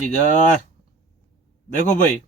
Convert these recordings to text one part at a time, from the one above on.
जिगर देखो भाई,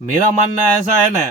मेरा मानना ऐसा है ना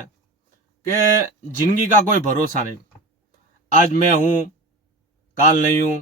कि जिंदगी का कोई भरोसा नहीं। आज मैं हूं, काल नहीं हूं,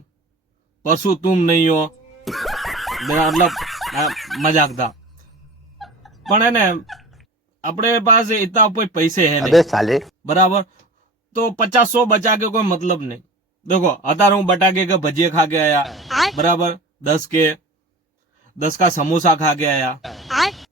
परसों तुम नहीं हो। मेरा मतलब मजाक था। पण है ने अपने पास इतना कोई पैसे है नहीं, अबे साले। बराबर। तो 50-100 बचा के कोई मतलब नहीं। देखो अतार हूँ बटाके के भजिए खा के आया, बराबर। 10 का समोसा खा के आया।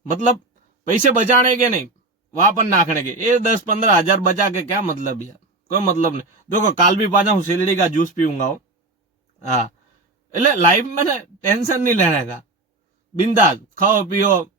मतलब पैसे बचाने के नहीं, वहां पर नाखने के। ये 10-15 हजार बचा के क्या मतलब यार, कोई मतलब नहीं। देखो काल भी पाछा हूँ શેરડી का जूस पीऊंगा हूँ। हाँ, એટલે लाइफ में ना टेंशन नहीं लेने का, बिंदास खाओ पियो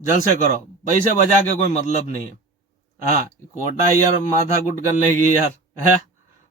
जलसे करो, पैसे बचा के कोई मतलब नहीं है। हाँ, कोटा यार माथा कुट करने की यार है।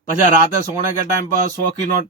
पछा राते सोने के टाइम पर 100 की नोट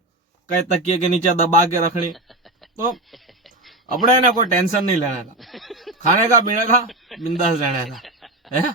कई तकिए के नीचे दबा के रखनी। तो अपने ना कोई टेंशन नहीं लेने का, खाने का पीने का बिंदास रहने का है।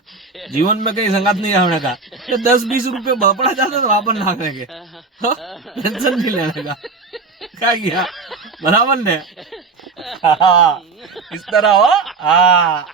जीवन में कहीं संगत नहीं होने का। ये 10-20 रुपए बपड़ा जाते तो वापस नाखने के, टेंशन नहीं लेने का। क्या किया, बराबर ने। हाँ, इस तरह हो। हाँ।